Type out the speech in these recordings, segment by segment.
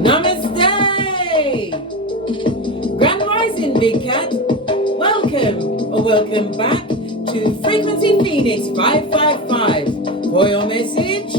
Namaste! Grand Rising, Big Cat. Welcome back to Frequency Phoenix 555 for your message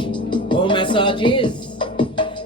or massages.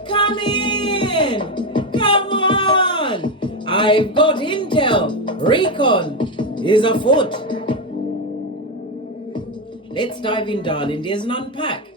Come in! Come on! I've got intel. Recon is afoot. Let's dive in, darling dears, and unpack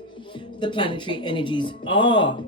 the planetary energies are.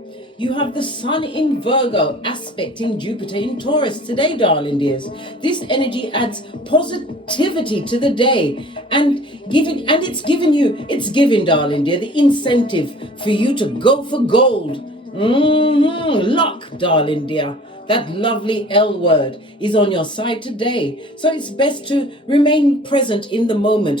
You have the Sun in Virgo aspecting Jupiter in Taurus today, darling dears. This energy adds positivity to the day and it's giving, darling dear, the incentive for you to go for gold. Luck, darling dear. That lovely L word is on your side today. So it's best to remain present in the moment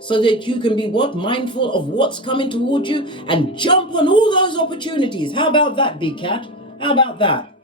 so that you can be mindful of what's coming toward you and jump on all those opportunities. How about that, Big Cat? How about that?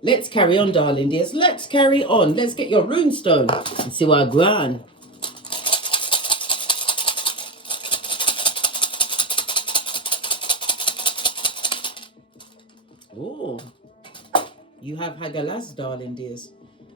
Let's carry on, darling dears. Let's carry on. Let's get your runestone and see what I go on. Oh, you have Hagalas, darling dears.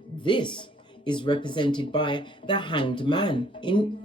This is represented by the Hanged Man. Not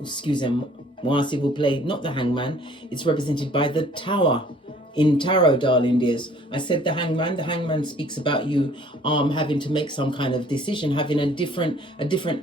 the Hangman. It's represented by the Tower in Tarot, darling dears. I said the Hangman. The Hangman speaks about you having to make some kind of decision, having a different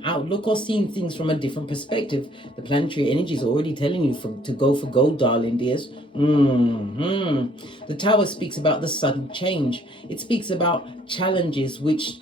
outlook, or seeing things from a different perspective. The planetary energy is already telling you to go for gold, darling dears. The Tower speaks about the sudden change. It speaks about challenges which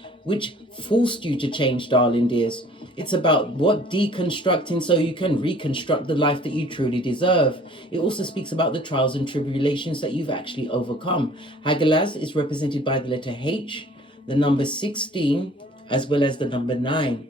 forced you to change, darling dears. It's about deconstructing so you can reconstruct the life that you truly deserve. It also speaks about the trials and tribulations that you've actually overcome. Hagalaz is represented by the letter H, the number 16, as well as the number 9.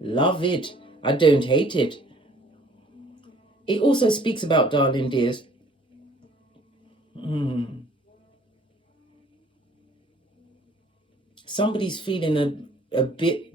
Love it. I don't hate it. It also speaks about, darling dears, somebody's feeling a bit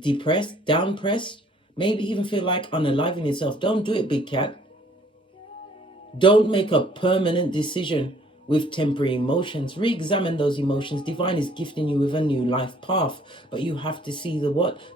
depressed, downpressed, maybe even feel like unaliving yourself. Don't do it, Big Cat. Don't make a permanent decision with temporary emotions. Re-examine those emotions. Divine is gifting you with a new life path, but you have to see the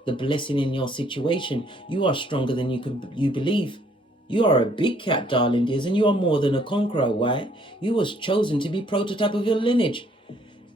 blessing in your situation. You are stronger than you believe. You are a big cat, darling dears, and you are more than a conqueror. Why? You was chosen to be prototype of your lineage.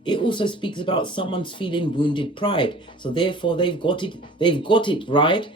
It also speaks about someone's feeling wounded pride. So therefore they've got it right.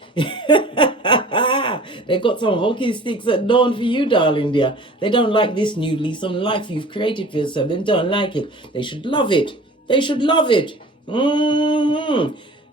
They've got some hockey sticks that dawn for you, darling dear. They don't like this new lease on life you've created for yourself. They don't like it. They should love it. They should love it.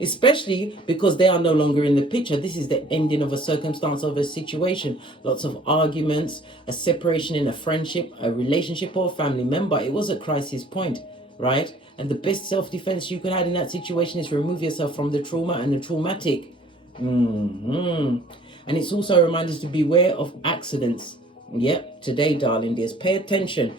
Especially because they are no longer in the picture. This is the ending of a circumstance, of a situation. Lots of arguments, a separation in a friendship, a relationship, or a family member. It was a crisis point. Right? And the best self-defense you could have in that situation is remove yourself from the trauma and the traumatic. And it's also a reminder to beware of accidents. Yep, today, darling dears, pay attention.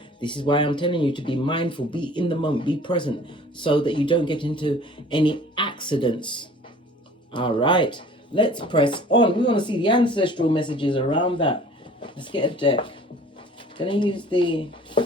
This is why I'm telling you to be mindful, be in the moment, be present, so that you don't get into any accidents. All right, let's press on. We want to see the ancestral messages around that. Let's get a deck. Gonna use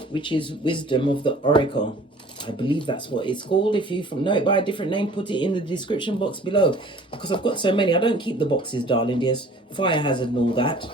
which is Wisdom of the Oracle. I believe that's what it's called. If you know it by a different name, put it in the description box below. Because I've got so many, I don't keep the boxes, darling dears. Fire hazard and all that.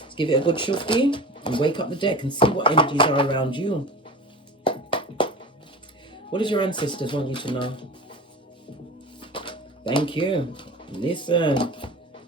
Let's give it a good shufty and wake up the deck and see what energies are around you. What does your ancestors want you to know? Thank you. Listen.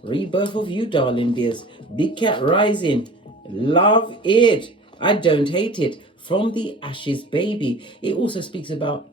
Rebirth of you, darling dears. Big cat rising. Love it. I don't hate it. From the ashes, baby. It also speaks about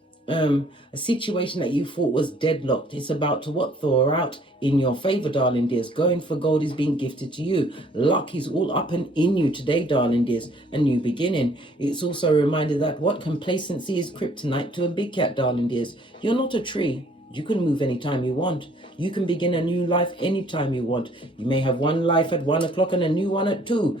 a situation that you thought was deadlocked. It's about to thaw out in your favor, darling dears. Going for gold is being gifted to you. Luck is all up and in you today, darling dears. A new beginning. It's also a reminder that complacency is kryptonite to a big cat, darling dears. You're not a tree. You can move anytime you want. You can begin a new life anytime you want. You may have one life at 1 o'clock and a new one at 2.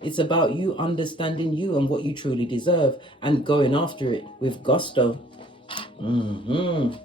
It's about you understanding you and what you truly deserve and going after it with gusto. And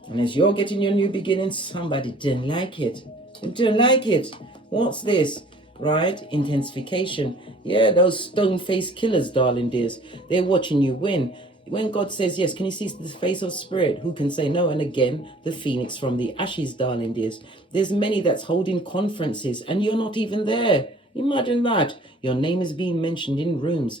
as you're getting your new beginning, somebody didn't like it. Didn't like it. What's this? right? Intensification. Yeah, those stone-faced killers, darling dears. They're watching you win. When God says yes, can you see the face of spirit? Who can say no? And again, the phoenix from the ashes, darling dears. There's many that's holding conferences and you're not even there. Imagine that. Your name is being mentioned in rooms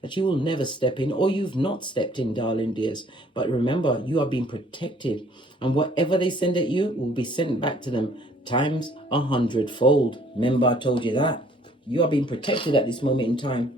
that you will never step in, or you've not stepped in, darling dears. But remember, you are being protected. And whatever they send at you will be sent back to them times 100-fold. Remember, I told you that. You are being protected at this moment in time.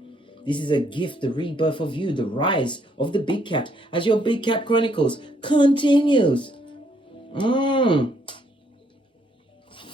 This is a gift, the rebirth of you, the rise of the big cat, as your big cat chronicles continues.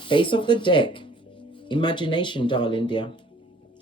Face of the deck. Imagination, darling dear.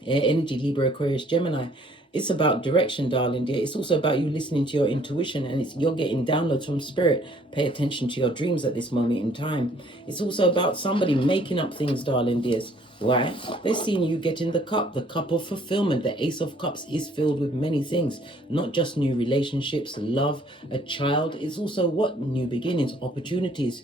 Air energy, Libra, Aquarius, Gemini. It's about direction, darling dear. It's also about you listening to your intuition, and you're getting downloads from spirit. Pay attention to your dreams at this moment in time. It's also about somebody making up things, darling dears. Why? They're seeing you get in the cup of fulfillment. The Ace of Cups is filled with many things, not just new relationships, love, a child. It's also what? New beginnings, opportunities.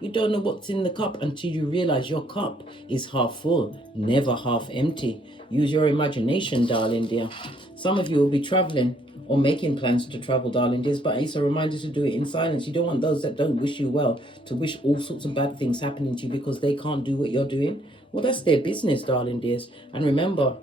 You don't know what's in the cup until you realize your cup is half full, never half empty. Use your imagination, darling dear. Some of you will be traveling or making plans to travel, darling dears, but it's a reminder to do it in silence. You don't want those that don't wish you well to wish all sorts of bad things happening to you because they can't do what you're doing. Well, that's their business, darling dears. And remember,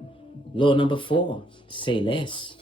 law number 4, say less.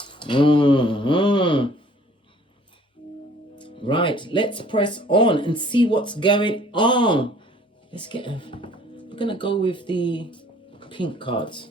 Right, let's press on and see what's going on. We're going to go with the pink cards,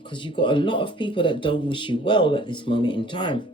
because you've got a lot of people that don't wish you well at this moment in time.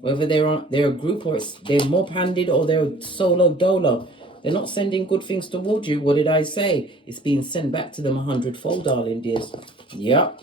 Whether they're a group or they're mob-handed or they're solo dolo. They're not sending good things towards you. What did I say? It's being sent back to them 100-fold, darling dears. Yep.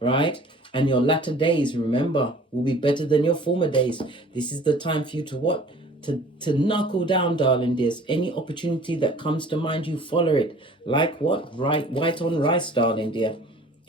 Right? And your latter days, remember, will be better than your former days. This is the time for you to what? To knuckle down, darling dears. Any opportunity that comes to mind, you follow it. Like what? Right, white on rice, darling dear.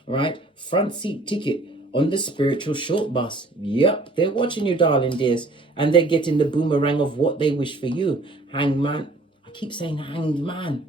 Right? Front seat ticket on the spiritual short bus. Yep, they're watching you, darling dears. And they're getting the boomerang of what they wish for you. Hangman. I keep saying hanged man.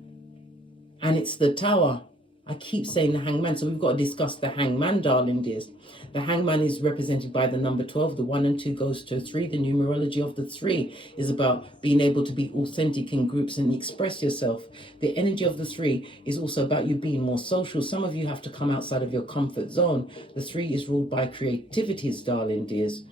And it's the tower. I keep saying the hangman. So we've got to discuss the hangman, darling dears. The hangman is represented by the number 12. The 1 and 2 goes to 3. The numerology of the 3 is about being able to be authentic in groups and express yourself. The energy of the 3 is also about you being more social. Some of you have to come outside of your comfort zone. The 3 is ruled by creativities, darling dears.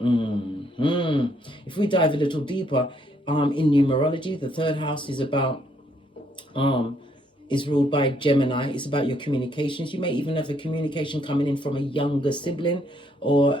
If we dive a little deeper, in numerology, the 3rd house is about is ruled by Gemini. It's about your communications. You may even have a communication coming in from a younger sibling or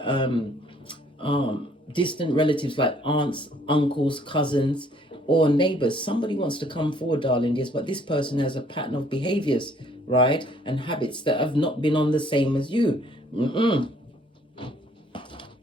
distant relatives like aunts, uncles, cousins, or neighbors. Somebody wants to come forward, darling dears, but this person has a pattern of behaviors, right, and habits that have not been on the same as you.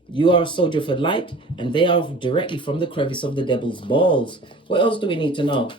You are a soldier for light, and they are directly from the crevice of the devil's balls. What else do we need to know?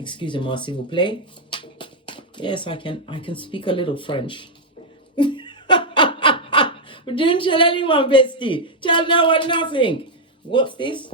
Excusez-moi, s'il vous plaît. Yes, I can speak a little French. But didn't tell anyone, bestie. Tell no one nothing. What's this?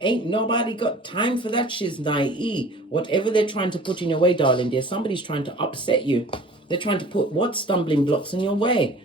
Ain't nobody got time for that shiznai. Whatever they're trying to put in your way, darling dear, somebody's trying to upset you. They're trying to put what stumbling blocks in your way?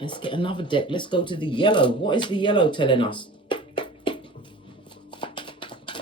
Let's get another deck. Let's go to the yellow. What is the yellow telling us?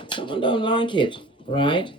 Someone don't like it, right?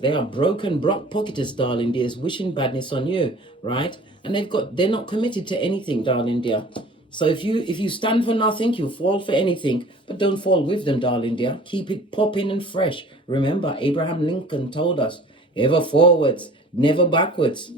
They are broken pocketers, darling dears, wishing badness on you, right? And they're not committed to anything, darling dear. So if you stand for nothing, you'll fall for anything. But don't fall with them, darling dear. Keep it popping and fresh. Remember, Abraham Lincoln told us, ever forwards, never backwards.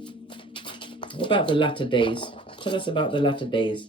What about the latter days? Tell us about the latter days,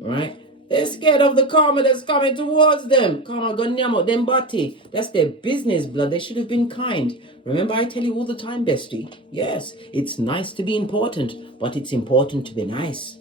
right? They're scared of the karma that's coming towards them. Karma gonyamo, them bati. That's their business, blood. They should have been kind. Remember, I tell you all the time, bestie. Yes, it's nice to be important, but it's important to be nice.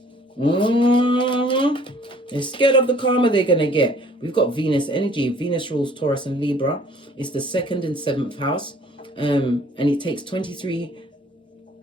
They're scared of the karma they're going to get. We've got Venus energy. Venus rules Taurus and Libra. It's the 2nd and 7th house. And it takes 23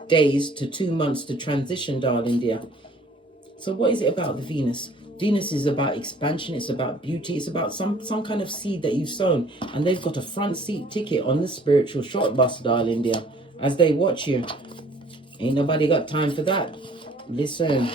days to 2 months to transition, darling dear. So what is it about the Venus? Venus is about expansion. It's about beauty. It's about some kind of seed that you've sown. And they've got a front seat ticket on the spiritual short bus, darling dear, as they watch you. Ain't nobody got time for that. Listen,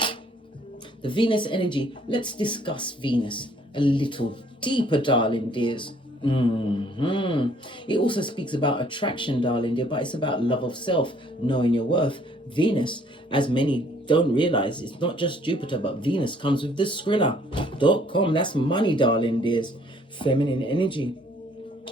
the Venus energy. Let's discuss Venus a little deeper, darling dears. It also speaks about attraction, darling dear, but it's about love of self, knowing your worth. Venus, as many don't realize, it's not just Jupiter, but Venus comes with the Skrilla.com. That's money, darling dears. Feminine energy.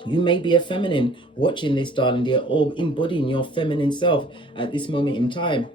You may be a feminine watching this, darling dear, or embodying your feminine self at this moment in time.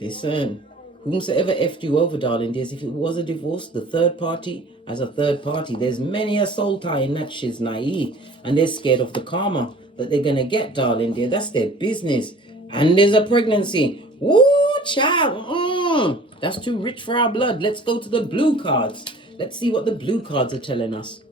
Listen, whomsoever effed you over, darling dears, if it was a divorce, the third party as a third party, there's many a soul tie in that shiznai, and they're scared of the karma that they're going to get, darling dear. That's their business. And there's a pregnancy. Woo, child. That's too rich for our blood. Let's go to the blue cards. Let's see what the blue cards are telling us.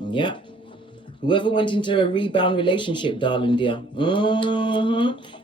Yeah. Whoever went into a rebound relationship, darling dear,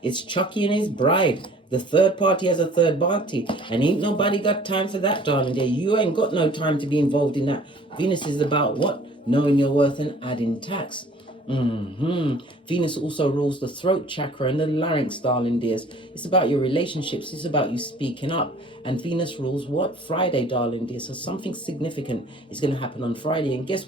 it's Chucky and his bride. The third party has a third party, and ain't nobody got time for that, darling dear. You ain't got no time to be involved in that. Venus is about what? Knowing your worth and adding tax. Venus also rules the throat chakra and the larynx, darling dears. It's about your relationships. It's about you speaking up. And Venus rules what? Friday, darling dear. So something significant is going to happen on Friday. And guess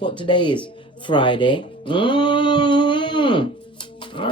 what today is? Friday. All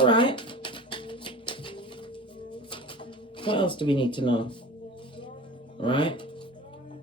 right. What else do we need to know? All right.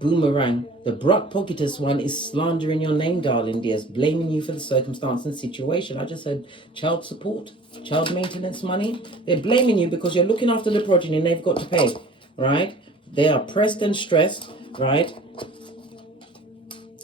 Boomerang. The Brock Pocketus one is slandering your name, darling dears, blaming you for the circumstance and situation. I just said child support, child maintenance money. They're blaming you because you're looking after the progeny and they've got to pay, right? They are pressed and stressed, right?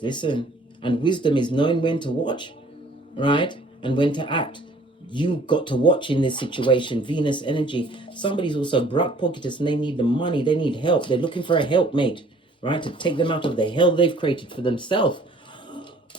Listen, and wisdom is knowing when to watch, right? And when to act. You got to watch in this situation. Venus energy. Somebody's also Brock Pocketus and they need the money. They need help. They're looking for a helpmate, right, to take them out of the hell they've created for themselves.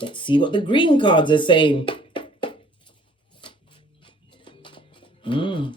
Let's see what the green cards are saying.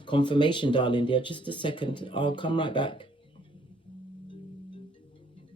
Confirmation, darling dear. Just a second. I'll come right back.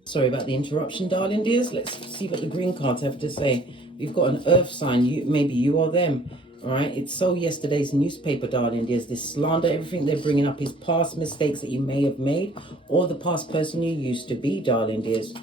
Sorry about the interruption, darling dears. Let's see what the green cards have to say. We've got an earth sign. Maybe you or them. All right. It's so yesterday's newspaper, darling dears. This slander, everything they're bringing up is past mistakes that you may have made or the past person you used to be, darling dears.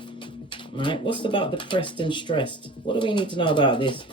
All right. What's about the pressed and stressed? What do we need to know about this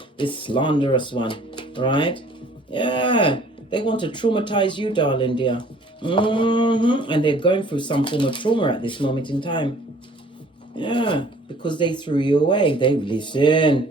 slanderous one? Right? Yeah. They want to traumatize you, darling dear. And they're going through some form of trauma at this moment in time. Yeah. Because they threw you away. They listen.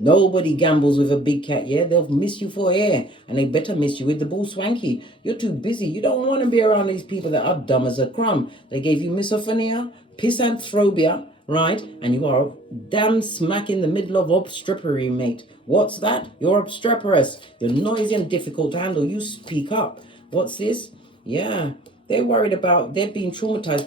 Nobody gambles with a big cat, yeah? They'll miss you for air. And they better miss you with the bull swanky. You're too busy. You don't want to be around these people that are dumb as a crumb. They gave you misophonia, pisanthropia, right? And you are damn smack in the middle of obstrepery, mate. What's that? You're obstreperous. You're noisy and difficult to handle. You speak up. What's this? Yeah. They're worried about, they're being traumatized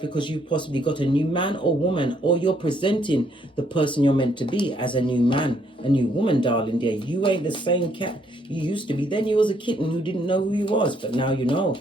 because you possibly got a new man or woman, or you're presenting the person you're meant to be as a new man, a new woman, darling dear. You ain't the same cat you used to be. Then you was a kitten who didn't know who you was, but now you know.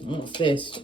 What's this?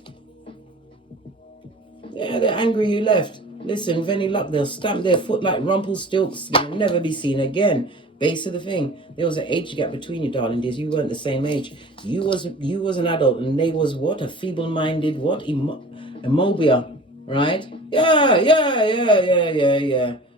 Yeah, they're angry you left. Listen, with any luck, they'll stamp their foot like Rumpelstiltskin. You'll never be seen again. Base of the thing, there was an age gap between you, darling dears. You weren't the same age. You was an adult, and they was what? A feeble-minded what? Immobia, right? Yeah.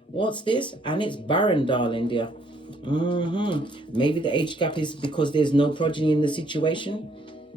What's this? And it's barren, darling dear. Maybe the age gap is because there's no progeny in the situation,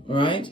right?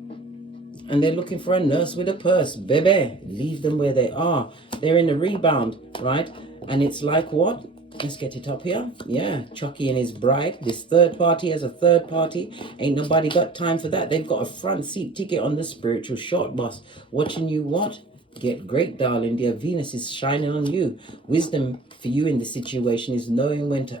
And they're looking for a nurse with a purse. Baby, leave them where they are. They're in a rebound, right? And it's like what? Let's get it up here. Yeah, Chucky and his bride. This third party has a third party. Ain't nobody got time for that. They've got a front seat ticket on the spiritual short bus. Watching you what? Get great, darling dear. Venus is shining on you. Wisdom for you in this situation is knowing when to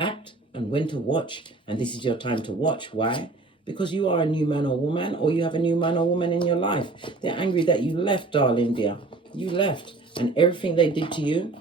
act and when to watch. And this is your time to watch. Why? Because you are a new man or woman, or you have a new man or woman in your life. They're angry that you left, darling dear. You left. And everything they did to you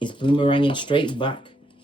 is boomeranging straight back.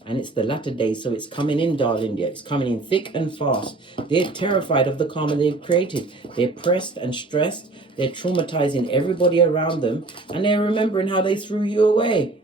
and it's the latter days, so it's coming in, darling dear. It's coming in thick and fast. They're terrified of the karma they've created. They're pressed and stressed. They're traumatizing everybody around them, and they're remembering how they threw you away.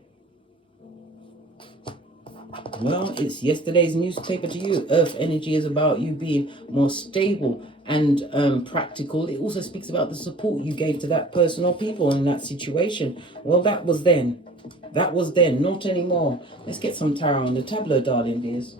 Well, it's yesterday's newspaper to you. Earth energy is about you being more stable and practical. It also speaks about the support you gave to that person or people in that situation. Well, that was then. That was then, not anymore. Let's get some tarot on the tableau, darling dears.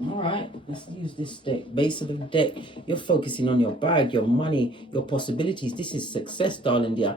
All right, let's use this deck. Base of the deck, you're focusing on your bag, your money, your possibilities. This is success, darling dear.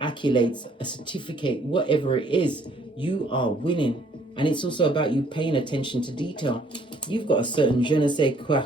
Accolades, a certificate, whatever it is, you are winning. And it's also about you paying attention to detail. You've got a certain je ne sais quoi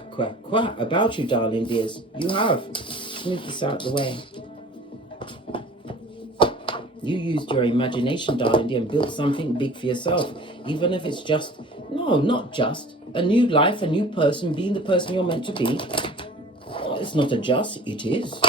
about you, darling dears. You have. Move this out of the way. You used your imagination, darling dear, and built something big for yourself. Even if it's just, no, not just, a new life, a new person, being the person you're meant to be. Oh, it's not a just, it is.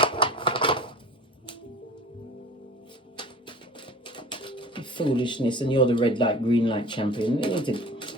Foolishness, and you're the red light, green light champion.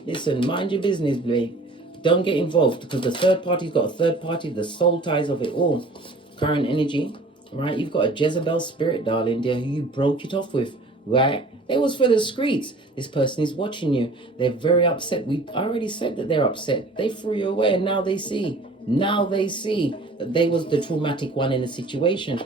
Listen, mind your business, babe. Don't get involved, because the third party's got a third party, the soul ties of it all. Current energy, right? You've got a Jezebel spirit, darling dear, who you broke it off with, right? It was for the streets. This person is watching you. They're very upset. I already said that they're upset. They threw you away, and now they see. Now they see that they was the traumatic one in the situation.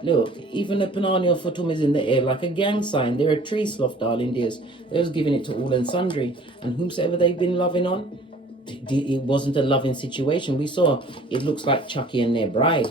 Look, even the Panani of Fatum is in the air like a gang sign. They're a tree sloth, darling dears. They was giving it to all and sundry. And whomsoever they've been loving on, it wasn't a loving situation. We saw it looks like Chucky and their bride.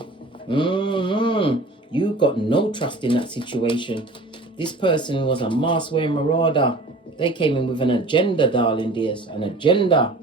You got no trust in that situation. This person was a mask-wearing marauder. They came in with an agenda, darling dears. An agenda.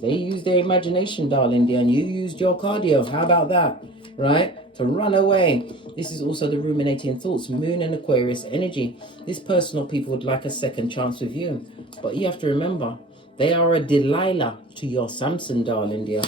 They used their imagination, darling dear, and you used your cardio. How about that? Right? To run away. This is also the ruminating thoughts, Moon and Aquarius energy. This person or people would like a second chance with you. But you have to remember, they are a Delilah to your Samson, darling dear.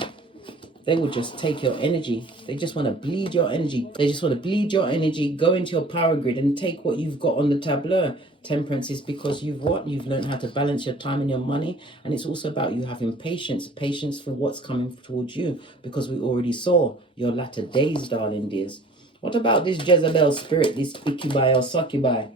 They will just take your energy. They just want to bleed your energy. They just want to bleed your energy, go into your power grid and take what you've got on the tableau. Temperance is because you've what? You've learned how to balance your time and your money. And it's also about you having patience. Patience for what's coming towards you. Because we already saw your latter days, darling dears. What about this Jezebel spirit, this Ikibai or Succubi?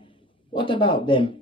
What about them?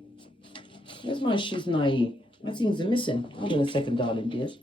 Where's my Shiznai? My things are missing. Hold on a second, darling dears.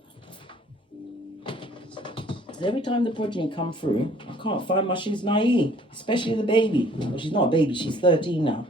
Every time the progeny come through, I can't find my Shiznai, especially the baby. Well, she's not a baby, she's 13 now.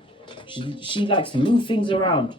She likes to move things around.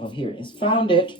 Oh, here it is. Found it.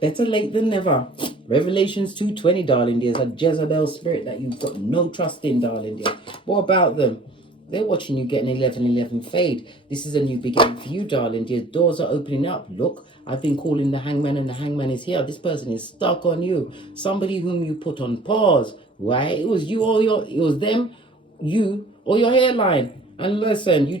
Better late than never. Revelations 2:20, darling dears. A Jezebel spirit that you've got no trust in, darling dear. What about them? They're watching you get an 11-11 fade. This is a new beginning for you, darling dear. Doors are opening up. Look, I've been calling the hangman, and the hangman is here. This person is stuck on you. Somebody whom you put on pause. Right? It was you or it was them, you or your hairline. And listen, you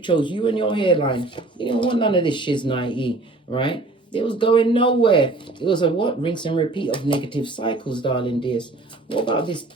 chose you and your hairline. You didn't want none of this shiznai, right? It was going nowhere. It was a what? Rinse and repeat of negative cycles, darling dears. What about this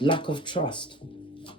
lack of trust?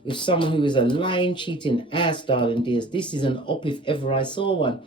With someone who is a lying, cheating ass, darling dears. This is an op if ever I saw one.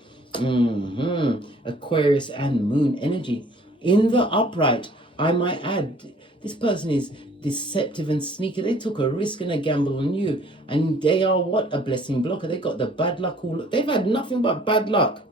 Aquarius and Moon energy. In the upright, I might add, this person is deceptive and sneaky. They took a risk and a gamble on you. And they are what? A blessing blocker. They got the bad luck all. They've had nothing but bad luck.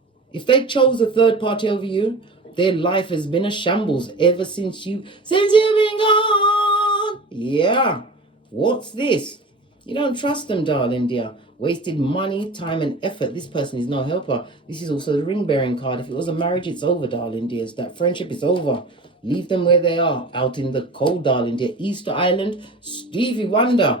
If they chose a third party over you, their life has been a shambles ever since you've been gone. Yeah. What's this? You don't trust them, darling dear. Wasted money, time, and effort. This person is no helper. This is also the ring-bearing card. If it was a marriage, it's over, darling dears. That friendship is over. Leave them where they are, out in the cold, darling dear. Easter Island, Stevie Wonder.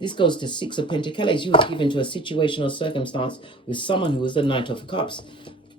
This goes to Six of Pentacles. You were given to a situation or circumstance with someone who was the Knight of Cups.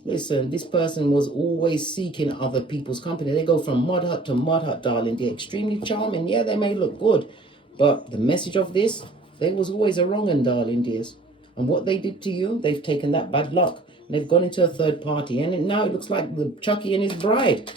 Listen, this person was always seeking other people's company. They go from mud hut to mud hut, darling dear. Extremely charming. Yeah, they may look good. But the message of this, they was always a wrong un, darling dears. And what they did to you, they've taken that bad luck. And they've gone into a third party. And now it looks like the Chucky and his bride.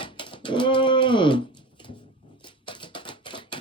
Got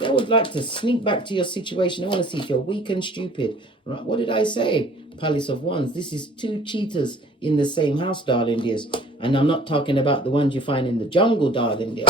They would like to sneak back to your situation. They want to see if you're weak and stupid. Right? What did I say? Palace of Wands. This is two cheaters in the same house, darling dears. And I'm not talking about the ones you find in the jungle, darling dear.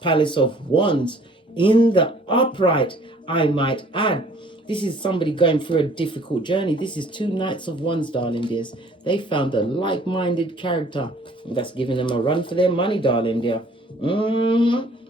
Palace of Wands in the upright, I might add. This is somebody going through a difficult journey. This is two Knights of Wands, darling dears. They found a like-minded character. That's giving them a run for their money, darling dear.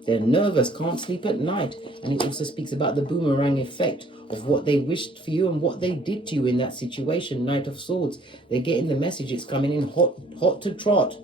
They're nervous, can't sleep at night. And it also speaks about the boomerang effect of what they wished for you and what they did to you in that situation. Knight of Swords. They're getting the message. It's coming in hot to trot.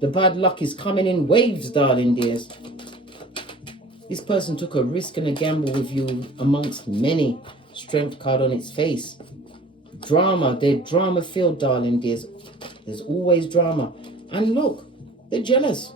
The bad luck is coming in waves, darling dears. This person took a risk and a gamble with you amongst many. Strength card on its face. Drama. They're drama-filled, darling dears. There's always drama. And look, they're jealous.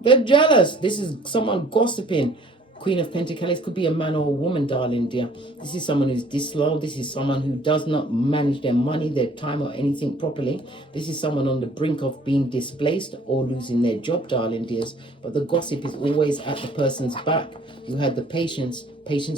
They're jealous. This is someone gossiping. Queen of Pentacles could be a man or a woman, darling dear. This is someone who's disloyal. This is someone who does not manage their money, their time, or anything properly. This is someone on the brink of being displaced or losing their job, darling dears. But the gossip is always at the person's back. You had the patience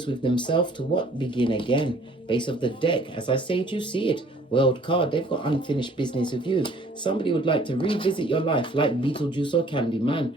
with themselves to what? Begin again. Base of the deck. As I say it, you see it. World card. They've got unfinished business with you. Somebody would like to revisit your life like Beetlejuice or Candyman.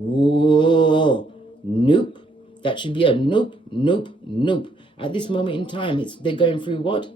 Ooh, nope. That should be a nope, nope, nope. At this moment in time, they're going through what?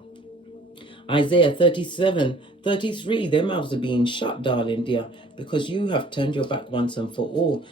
Isaiah 37, 33. Their mouths are being shut, darling dear, because you have turned your back once and for all.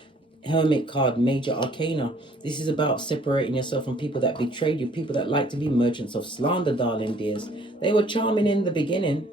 Hermit card, major arcana. This is about separating yourself from people that betrayed you, people that like to be merchants of slander, darling dears. They were charming in the beginning,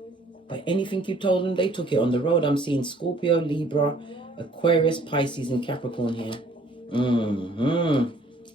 but anything you told them, they took it on the road. I'm seeing Scorpio, Libra, Aquarius, Pisces, and Capricorn here.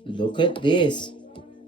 Look at this.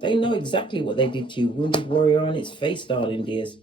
They know exactly what they did to you. Wounded warrior on its face, darling dears.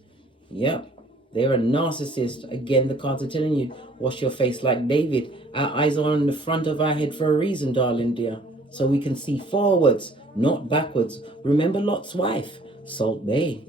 Yep. They're a narcissist. Again, the cards are telling you, wash your face like David. Our eyes are on the front of our head for a reason, darling dear. So we can see forwards, not backwards. Remember Lot's wife, Salt Bay.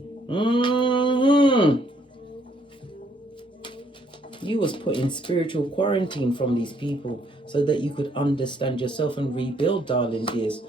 You was put in spiritual quarantine from these people so that you could understand yourself and rebuild, darling dears.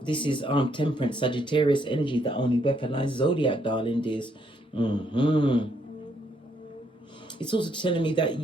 This is Temperance, Sagittarius energy that only weaponized Zodiac, darling dears. It's also telling me that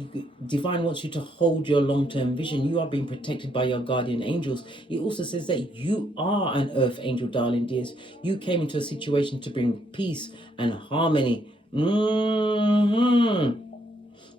Divine wants you to hold your long-term vision. You are being protected by your guardian angels. It also says that you are an earth angel, darling dears. You came into a situation to bring peace and harmony.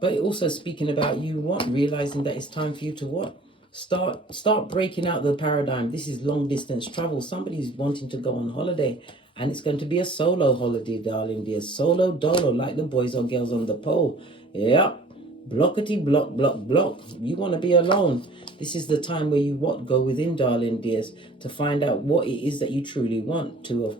But it also speaking about you realizing that it's time for you to what? Start breaking out the paradigm. This is long distance travel. Somebody's wanting to go on holiday, and it's going to be a solo holiday, darling dear. Solo dolo, like the boys or girls on the pole. Yep. Blockety block, block, block. You want to be alone. This is the time where you go within, darling dears, to find out what it is that you truly want. Two of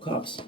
Cups.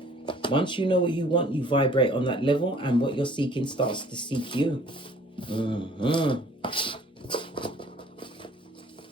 Once you know what you want, you vibrate on that level, and what you're seeking starts to seek you. I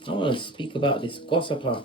want to speak about this gossiper.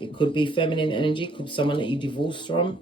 It could be feminine energy, could be someone that you divorced from,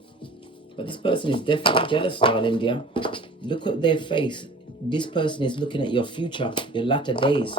but this person is definitely jealous, darling dear. Look at their face. This person is looking at your future, your latter days.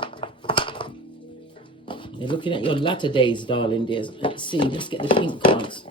They're looking at your latter days, darling dears. Let's see, let's get the pink cards.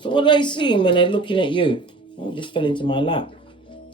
So what are they seeing when they're looking at you? Oh, just fell into my lap.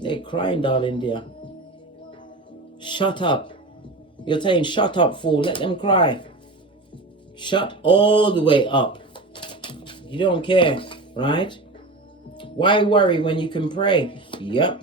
They're crying, darling dear. Shut up. You're saying, shut up, fool. Let them cry. Shut all the way up. You don't care, right? Why worry when you can pray? Yep.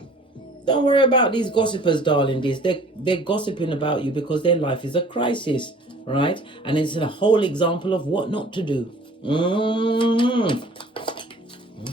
Don't worry about these gossipers, darling dears. They're gossiping about you because their life is a crisis, right? And it's a whole example of what not to do.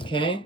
Okay.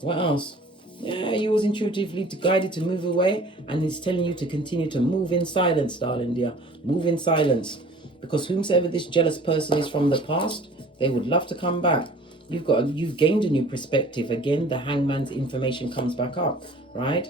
What else? Yeah, you was intuitively guided to move away, and it's telling you to continue to move in silence, darling dear. Move in silence. Because whomsoever this jealous person is from the past, they would love to come back. You've gained a new perspective. Again, the Hangman's information comes back up, right?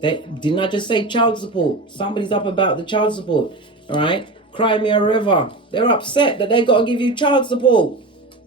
Didn't I just say child support? Somebody's up about the child support, all right? Cry me a river. They're upset that they got to give you child support.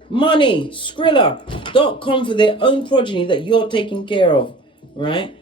Money, Skrilla.com for their own progeny that you're taking care of, right?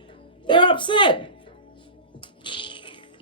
They're upset.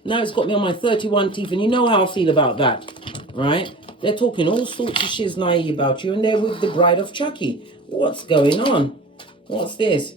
Now it's got me on my 31 teeth, and you know how I feel about that, right? They're talking all sorts of shiznai about you, and they're with the bride of Chucky. What's going on? What's this?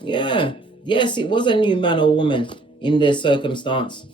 Yeah. Yes, it was a new man or woman in their circumstance.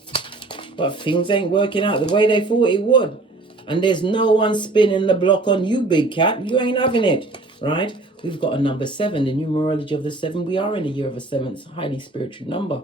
But things ain't working out the way they thought it would. And there's no one spinning the block on you, big cat. You ain't having it, right? We've got a number 7, the numerology of the 7. We are in a year of a 7. It's a highly spiritual number.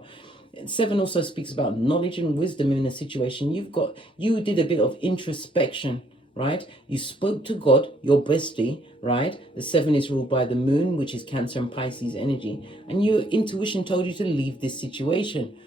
And 7 also speaks about knowledge and wisdom in a situation. You did a bit of introspection, right? You spoke to God, your bestie, right? The 7 is ruled by the moon, which is Cancer and Pisces energy. And your intuition told you to leave this situation.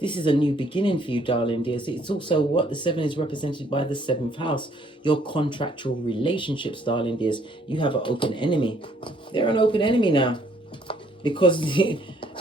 This is a new beginning for you, darling dears. It's also what the 7 is represented by the 7th house. Your contractual relationships, darling dears. You have an open enemy. They're an open enemy now. Because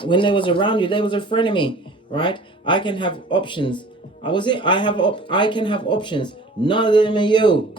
when they was around you, they was a frenemy, right? I can have options. I can have options. None of them are you.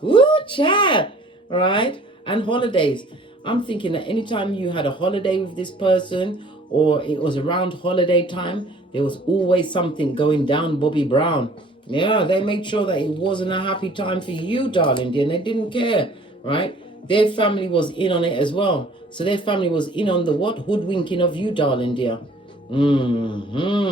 Woo, chat. Right? And holidays. I'm thinking that anytime you had a holiday with this person, or it was around holiday time, there was always something going down Bobby Brown. Yeah, they made sure that it wasn't a happy time for you, darling dear, and they didn't care, right? Their family was in on it as well. So their family was in on the what? Hoodwinking of you, darling dear.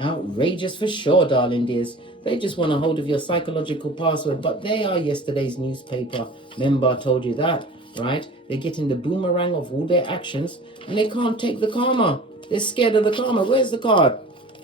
Outrageous for sure, darling dears. They just want a hold of your psychological password, but they are yesterday's newspaper. Remember, I told you that, right? They're getting the boomerang of all their actions, and they can't take the karma. They're scared of the karma. Where's the card?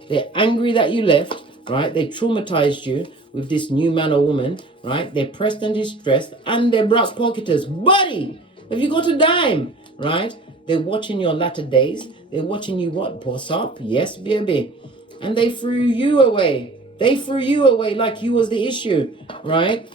They're angry that you left, right? They traumatized you with this new man or woman, right? They're pressed and distressed, and they're brass pocketers. Buddy, have you got a dime, right? They're watching your latter days. They're watching you what? Boss up? Yes, baby. And they threw you away. They threw you away like you was the issue, right?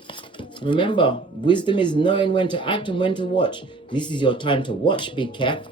Remember, wisdom is knowing when to act and when to watch. This is your time to watch, big cat.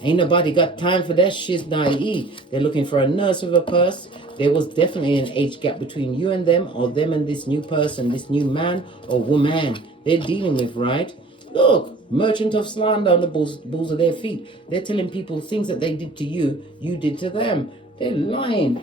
Ain't nobody got time for that shit, naive. They're looking for a nurse with a purse. There was definitely an age gap between you and them, or them and this new person, this new man or woman they're dealing with, right? Look, merchant of slander on the balls of their feet. They're telling people things that they did to you, you did to them. They're lying.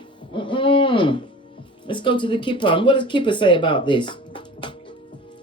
Let's go to the Kipper. And what does Kipper say about this?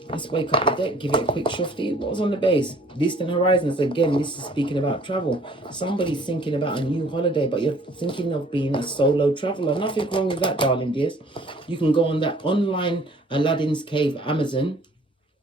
Let's wake up the deck, give it a quick shufty. What was on the base? Distant horizons. Again, this is speaking about travel. Somebody's thinking about a new holiday, but you're thinking of being a solo traveler. Nothing wrong with that, darling dears. You can go on that online Aladdin's Cave Amazon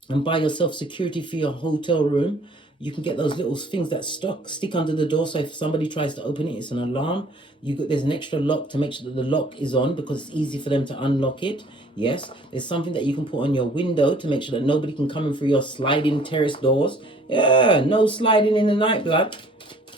and buy yourself security for your hotel room. You can get those little things that stick under the door, so if somebody tries to open it, it's an alarm. There's an extra lock to make sure that the lock is on, because it's easy for them to unlock it. Yes, there's something that you can put on your window to make sure that nobody can come in through your sliding terrace doors. Yeah, no sliding in the night, blood.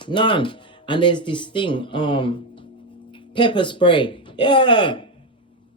None. And there's this thing, pepper spray. Yeah.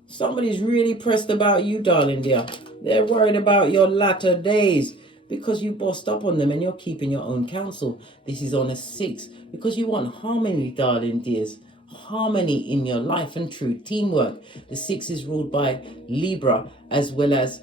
Somebody's really pressed about you, darling dear. They're worried about your latter days because you bossed up on them and you're keeping your own counsel. This is on a 6 because you want harmony, darling dears. Harmony in your life and true teamwork. The 6 is ruled by Libra as well as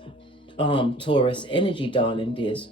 Taurus energy, darling dears.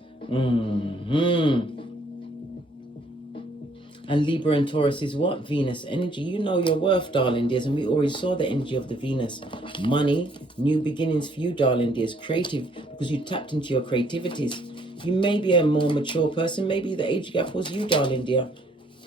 And Libra and Taurus is what? Venus energy. You know your worth, darling dears, and we already saw the energy of the Venus. Money, new beginnings for you, darling dears. Creative, because you tapped into your creativities. You may be a more mature person. Maybe the age gap was you, darling dear.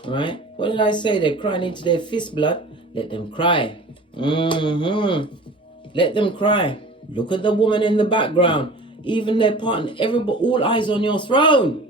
All right? What did I say? They're crying into their fist blood. Let them cry. Let them cry. Look at the woman in the background. Even their partner. Everybody, all eyes on your throne.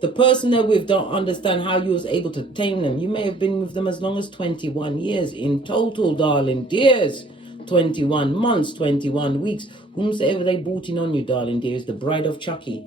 The person they're with don't understand how you was able to tame them. You may have been with them as long as 21 years in total, darling dears. 21 months, 21 weeks. Whomsoever they brought in on you, darling dears, the bride of Chucky.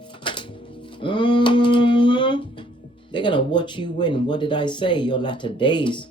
They're going to watch you win. What did I say? Your latter days.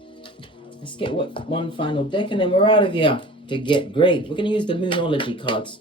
Let's get one final deck and then we're out of here to get great. We're going to use the Numerology cards.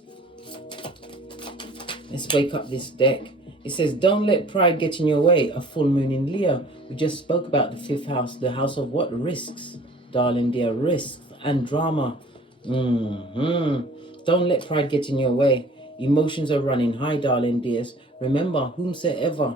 Let's wake up this deck. It says, don't let pride get in your way. A full moon in Leo. We just spoke about the 5th house. The house of what? Risks. Darling dear, risks and drama. Don't let pride get in your way. Emotions are running high, darling dears. Remember, whomsoever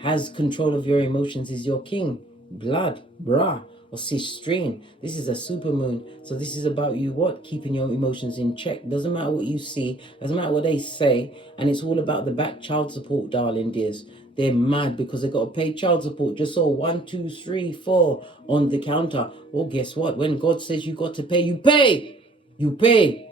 has control of your emotions is your king. Blood, brah. or cistrine. This is a supermoon. So this is about you what? Keeping your emotions in check. Doesn't matter what you see, doesn't matter what they say, and it's all about the back child support, darling dears. They're mad because they got to pay child support. Just saw 1, 2, 3, 4 on the counter. Well, guess what? When God says you got to pay, you pay. You pay.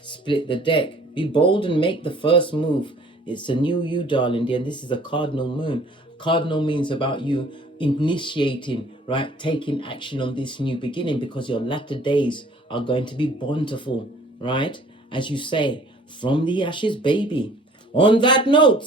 Split the deck. Be bold and make the first move. It's a new you, darling dear, and this is a cardinal moon. Cardinal means about you initiating, right? Taking action on this new beginning, because your latter days are going to be bountiful, right? As you say, from the ashes, baby. On that note,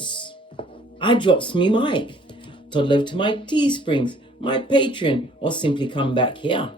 I drops me mic. Toddle over to my Teesprings, my Patreon, or simply come back here.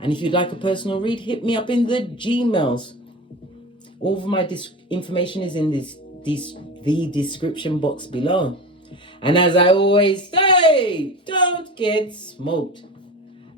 And if you'd like a personal read, hit me up in the Gmails. All of my information is in the description box below. And as I always say, don't get smoked.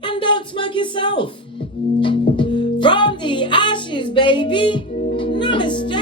And don't smoke yourself. From the ashes, baby. Namaste.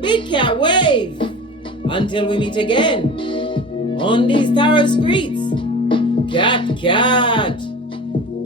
Big cat wave. Until we meet again on these tarot streets. Cat, cat.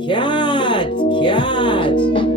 Cat, cat.